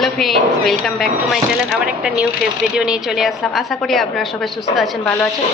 Hello friends, welcome back to my channel. আবার একটা new fresh video নিয়ে চলে আসলাম। আশা করি আপনারা সবাই সুস্থ আছেন, ভালো আছেন।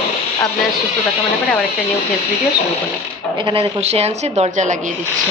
আপনার সুস্থতা কামনা করে আবার একটা নিউ ফ্রেশ ভিডিও শুরু করলাম। এখানে দেখুন সে আনছে, দরজা লাগিয়ে দিচ্ছে।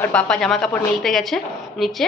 আর পাপা জামা কাপড় মিলতে গেছে নিচে,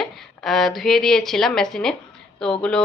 ধুয়ে দিয়েছিলাম মেশিনে, তো ওগুলো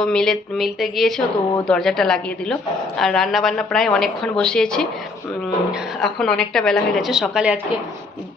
মিলতে গিয়েছে, তো দরজাটা লাগিয়ে দিল। আর রান্না বান্না প্রায় অনেকক্ষণ বসিয়েছি, এখন অনেকটা বেলা হয়ে গেছে। সকালে আজকে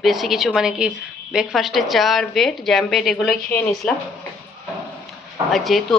বেশি কিছু মানে কি ব্রেকফাস্টে চা আর ব্রেড, জ্যাম ব্রেড এগুলোই খেয়ে নিয়েছিলাম। আর যেহেতু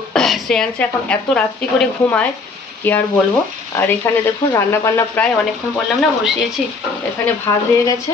শ্রেয়াংশে এখন এত রাত্রি করে ঘুমায়, কি আর বলবো। আর এখানে দেখুন রান্না বান্না প্রায় অনেকক্ষণ বললাম না বসিয়েছি। এখানে ভাত হয়ে গেছে,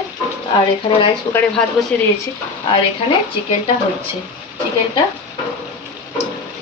আর এখানে রাইস কুকারে ভাত বসিয়ে দিয়েছি। আর এখানে চিকেনটা হচ্ছে, চিকেনটা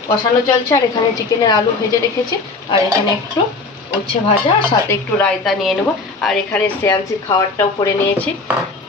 কষানো চলছে। আর এখানে চিকেনের আলু ভেজে রেখেছি, আর এখানে একটু উচ্ছে ভাজা, সাথে একটু রায়তা নিয়ে নেব। আর এখানে শ্রেয়াংশির খাবারটাও করে নিয়েছি।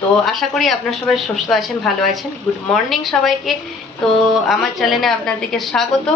তো আশা করি আপনার সবাই সুস্থ আছেন, ভালো আছেন। গুড মর্নিং সবাইকে। তো আমার চ্যানেলে আপনাদেরকে স্বাগত।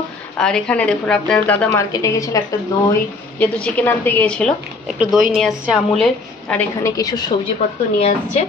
আর এখানে দেখুন আপনার দাদা মার্কেটে গেছিলো, একটা দই, যেহেতু চিকেন আনতে গিয়েছিলো, একটু দই নিয়ে আসছে আমুলের। আর এখানে কিছু সবজিপত্র নিয়ে আসছে,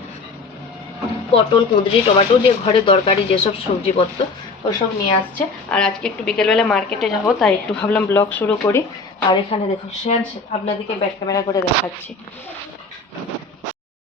পটল, কুঁদরি, টমেটো, যে ঘরে দরকারি যেসব সবজিপত্র ওসব নিয়ে আসছে। আর আজকে একটু বিকেলবেলা মার্কেটে যাব, তাই একটু ভাবলাম ব্লগ শুরু করি। আর এখানে দেখুন শ্রেয়াংশী, আপনাদেরকে ব্যাক ক্যামেরা করে দেখাচ্ছি।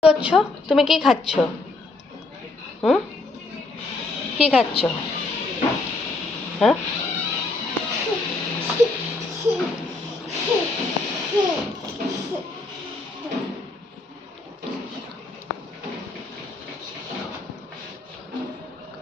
করছো তুমি, কি খাচ্ছ? কি খাচ্ছ? হ্যাঁ,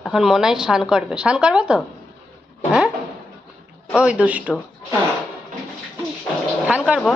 এখন মনে হয় স্নান করবে, স্নান করবে তো? হ্যাঁ, ওই দুষ্টু, স্নান করবো।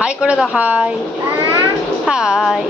হাই করে দাও, হাই হাই,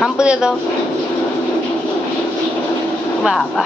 হাম্পু দিয়ে দাও। বাবা,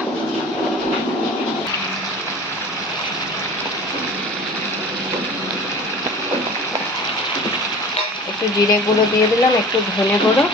একটু জিরে গুঁড়ো দিয়ে দিলাম, একটু ধনে গুঁড়ো,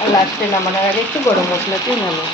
আর লাস্টে নামানোর আগে একটু গরম মশলা দিয়ে নামাবো।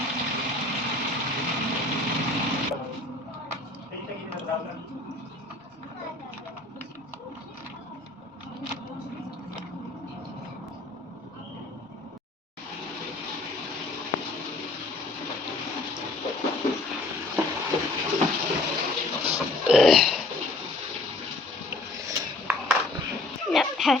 হ্যাঁ,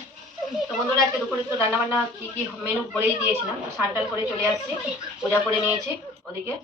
তো বন্ধুরা আজকে দুপুরে তো রান্নাবান্না কী কী মেনু বলেই দিয়েছিলাম। তো স্নান টান করে চলে আসছি, পূজা করে নিয়েছি। ওদিকে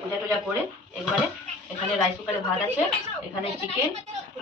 পূজা টুজা করে একবারে এখানে রাইস কুকারে ভাত আছে, এখানে চিকেন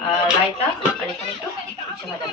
আর রায়তা, আর এখানে একটু উচ্ছে ভাজা।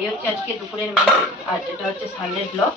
এই হচ্ছে আজকে দুপুরের মেনু। আর এটা হচ্ছে সানডের ব্লগ।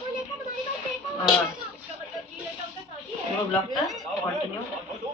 পুরো ব্লগটা কন্টিনিউ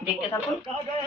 দেখতে থাকুন।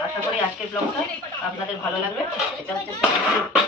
আশা করি আজকের ব্লগটা আপনাদের ভালো লাগবে। এটা হচ্ছে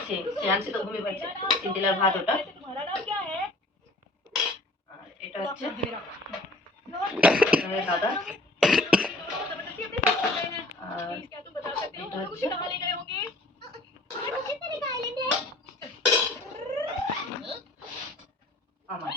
শ্রেয়াংশী তো ঘুমিয়ে পাচ্ছে, চিন্তিলার ভাত ওটা। আর এটা হচ্ছে দাদা, আর এটা হচ্ছে আমার।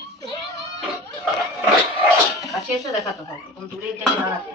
কাছে এসে দেখাতে হয়, এরকম দূরের জায়গায় দাঁড়াতে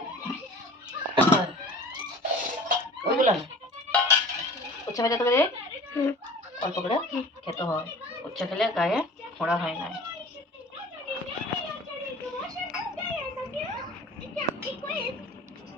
ওইগুলো না। উচ্চা ভাজা করে অল্প করে খেতে হয়, উচ্চা খেলে গায়ে ফোড়া হয় না।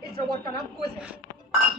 इस रोबोट का नाम क्विज है।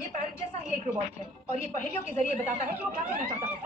ये पैरट जैसा ही एक रोबोट है और ये पहेलियों के जरिए बताता है कि वो क्या कहना चाहता है।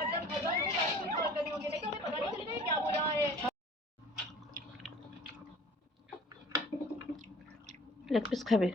লেগ পিস খাবে?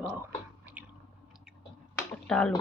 বাহ, একটা আলু।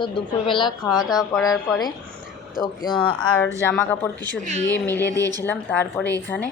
তো দুপুরবেলা খাওয়া দাওয়া করার পরে তো আর জামা কাপড় কিছু ধুয়ে মিলে দিয়েছিলাম। তারপরে এখানে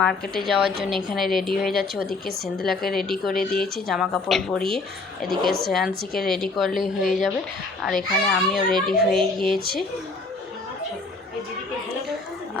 মার্কেটে যাওয়ার জন্য এখানে রেডি হয়ে যাচ্ছে। ওদিকে সেন্দিলাকে রেডি করে দিয়েছি জামা কাপড় পরিয়ে, এদিকে শ্রেয়াংশীকে রেডি করলেই হয়ে যাবে। আর এখানে আমিও রেডি হয়ে গিয়েছি।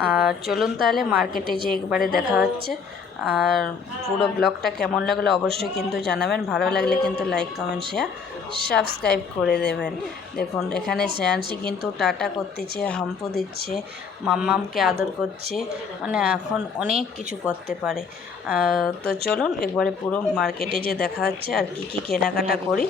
আর চলুন তাহলে মার্কেটে যে একবারে দেখা হচ্ছে। আর পুরো ব্লগটা কেমন লাগলো অবশ্যই কিন্তু জানাবেন। ভালো লাগলে কিন্তু লাইক কমেন্ট শেয়ার সাবস্ক্রাইব করে দেবেন। দেখুন এখানে শ্রেয়াংশী কিন্তু টাটা করতেছে, হাম্পু দিচ্ছে, মাম্মামকে আদর করছে, মানে এখন অনেক কিছু করতে পারে। তো চলুন একবারে পুরো মার্কেটে যে দেখা হচ্ছে আর কি কি কেনাকাটা করি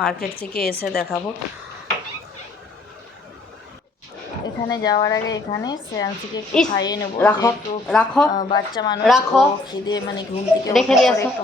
মার্কেট থেকে এসে দেখাবো। এখানে যাওয়ার আগে এখানে শ্রেয়াংশীকে একটু খাইয়ে নেবো, যেহেতু বাচ্চা মানুষ, ও খিদে মানে ঘুম থেকে ওঠার পরে একটু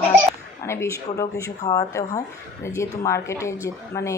মানে বিস্কুটও কিছু খাওয়াতে হয়, যেহেতু মার্কেটে যে মানে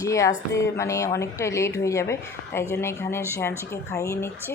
যে আসতে মানে অনেকটাই লেট হয়ে যাবে, তাই জন্য এখানে শ্রেয়াংশীকে খাইয়ে নিচ্ছে।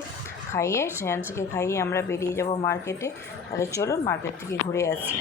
শ্রেয়াংশীকে খাইয়ে আমরা বেরিয়ে যাব মার্কেটে। তাহলে চলুন মার্কেট থেকে ঘুরে আসি।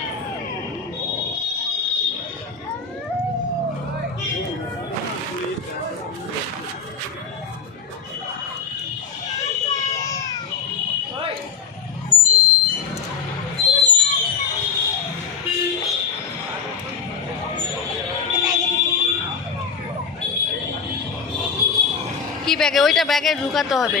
কি ব্যাগে? ওইটা ব্যাগে ঢুকাতে হবে।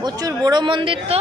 প্রচুর বড় মন্দির তো।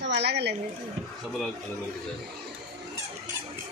सब अलग अलग है, सब अलग अलग डिजाइन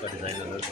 का डिजाइन अलग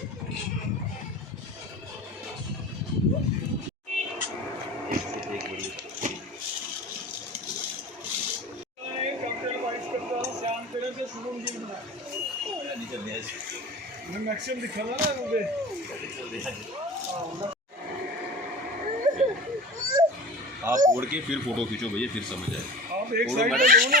आप ओढ़ के फिर फोटो खींचो भैया, फिर समझ आए। आप एक साइड पे हो ना।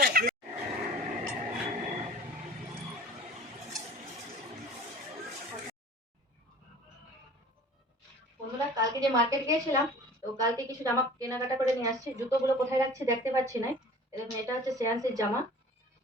বন্ধুরা কালকে যে মার্কেট গিয়েছিলাম, তো কালকে কিছু জামা কেনাকাটা করে নিয়ে আসছি। জুতোগুলো কোথায় রাখছি দেখতে পাচ্ছি না। দেখুন এটা হচ্ছে শ্রেয়াংশীর জামা,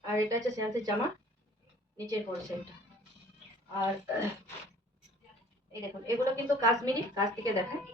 আর এটা হচ্ছে শ্রেয়াংশীর জামা নিচের পোরশনটা। আর এই দেখুন এগুলো কিন্তু কাশ্মীরি, কাছ থেকে দেখায়।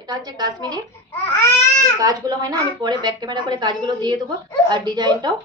এটা হচ্ছে কাশ্মীরি, যে কাজগুলো হয় না, আমি পরে ব্যাক ক্যামেরা করে কাজগুলো দিয়ে দেবো, আর ডিজাইনটাও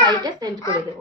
সাইডে সেন্ড করে দেবো।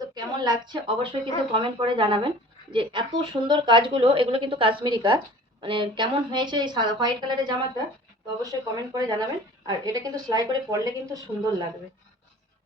তো কেমন লাগছে অবশ্যই কিন্তু কমেন্ট করে জানাবেন, যে এত সুন্দর কাজগুলো, এগুলো কিন্তু কাশ্মীরি কাজ, মানে কেমন হয়েছে এই সাদা হোয়াইট কালারের জামাটা, তো অবশ্যই কমেন্ট করে জানাবেন। আর এটা কিন্তু সেলাই করে পরলে কিন্তু সুন্দর লাগবে,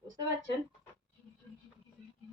বুঝতে পারছেন।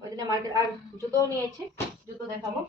ওই দিনে মার্কেট, আর জুতোও নিয়েছি, জুতো দেখাবো।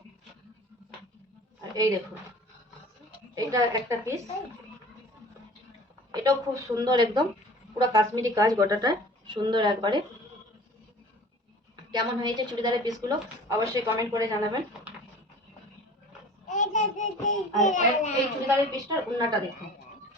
আর এই দেখুন এটা একটা পিস, এটাও খুব সুন্দর, একদম পুরো কাশ্মীরি কাজ, গোটাটা সুন্দর একবারে। কেমন হয়েছে চুড়িদারের পিসগুলো অবশ্যই কমেন্ট করে জানাবেন। আর এই চুড়িদারের পিসটার উন্নাটা দেখুন,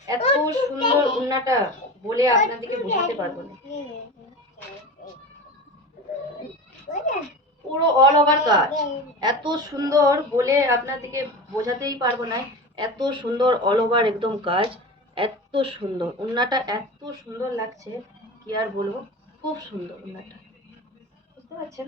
এত সুন্দর উন্নাটা, বলে আপনাদেরকে বোঝাতে পারবো না। পুরো অল ওভার কাজ এত সুন্দর, বলে আপনাদেরকে বোঝাতেই পারবো না। এত সুন্দর অল ওভার একদম কাজ, এত সুন্দর উন্নাটা, এত সুন্দর লাগছে কি আর বলবো, খুব সুন্দর উন্নাটা, বুঝতে পারছেন।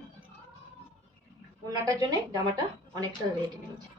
ওড়নাটার জন্য জামাটা অনেকটা রেট নিয়েছে।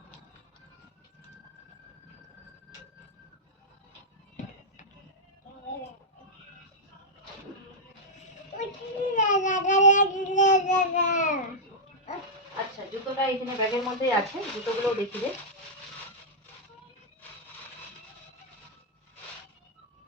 আচ্ছা, জুতোটা এখানে ব্যাগের মধ্যেই আছে, জুতোগুলোও দেখি দে।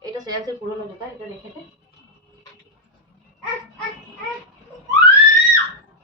এটা শ্রেয়াসের পুরনো জুতা, এটা রেখে দে।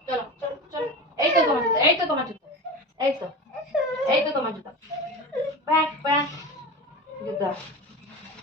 চলো চলো চলো, এই তো তোমার জুতা, এই তো তোমার জুতা, এই তো, এই তো তোমার জুতা, ব্যাগ ব্যাগ জুতা।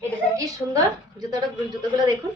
এটা কি সুন্দর জুতোটা, জুতোগুলো দেখুন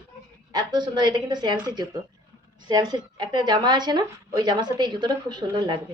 এত সুন্দর। এটা কিন্তু শ্রেয়াসের জুতো। শ্রেয়াসের একটা জামা আছে না, ওই জামার সাথে এই জুতোটা খুব সুন্দর লাগবে।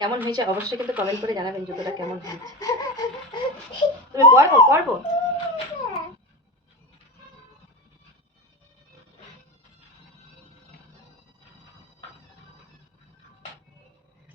কেমন হয়েছে অবশ্যই কিন্তু কমেন্ট করে জানাবেন জুতোটা কেমন হয়েছে। তুমি পরবো পরবো।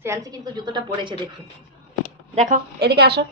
শ্রেয়াসি কিন্তু জুতোটা পরেছে, দেখুন দেখো, এদিকে আসো,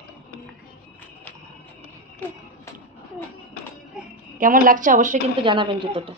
কেমন লাগছে অবশ্যই কিন্তু জানাবেন জুতোটা।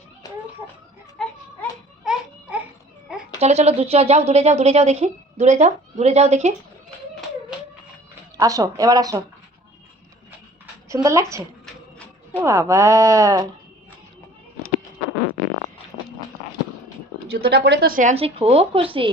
চলো চলো যাও, দূরে যাও, দূরে যাও দেখি, দূরে যাও, দূরে যাও দেখি। আসো এবার আসো, সুন্দর লাগছে। ও বাবা, জুতোটা পরে তো শ্রেয়াংশী খুব খুশি।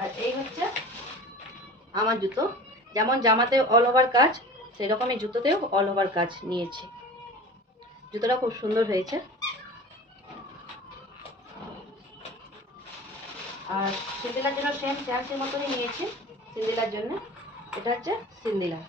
আর এই হচ্ছে আমার জুতো, যেমন জামাতে অল ওভার কাজ, সেরকমই জুতোতেও অল ওভার কাজ নিয়েছি। জুতোটা খুব সুন্দর হয়েছে। আর সিন্দিলার জন্য সেম শ্রেয়াংশীর মতনই নিয়েছি। সিন্দিলার জন্য এটা হচ্ছে সিন্দিলা।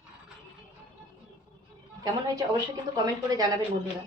কেমন হয়েছে অবশ্যই কিন্তু কমেন্ট করে জানাবেন বন্ধুরা।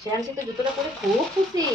শ্রেয়াংশী তো জুতোটা পরে খুব খুশি,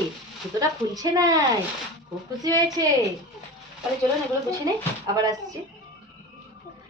জুতোটা খুলছে নাই, খুব খুশি হয়েছে। তাহলে চলুন এগুলো গুছিয়ে নেই, আবার আসছি।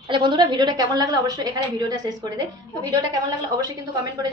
তাহলে বন্ধুরা ভিডিওটা কেমন লাগলো অবশ্যই এখানে ভিডিওটা শেষ করে দেয়। তো ভিডিওটা কেমন লাগলো অবশ্যই কিন্তু কমেন্ট করে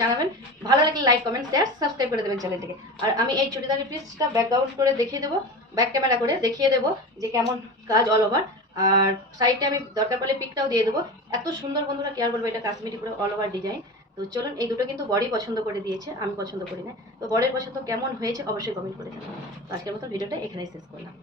জানাবেন। ভালো লাগলে লাইক কমেন্ট শেয়ার সাবস্ক্রাইব করে দেবেন চ্যানেলটিকে। আর আমি এই চুড়িদারের পিসটা ব্যাকগ্রাউন্ড করে দেখিয়ে দেবো, ব্যাক ক্যামেরা করে দেখিয়ে দেবো যে কেমন কাজ অল ওভার। আর সাইডে আমি দরকার পড়লে পিকটাও দিয়ে দেবো। এত সুন্দর বন্ধুরা কি আর বলবো, এটা কাশ্মীরি পুরো অল ওভার ডিজাইন। তো চলুন, এই দুটো কিন্তু বড়ই পছন্দ করে দিয়েছে, আমি পছন্দ করি না। তো বরের পছন্দ কেমন হয়েছে অবশ্যই কমেন্ট করে জানাবেন। তো আজকের মতো ভিডিওটা এখানেই শেষ করলাম।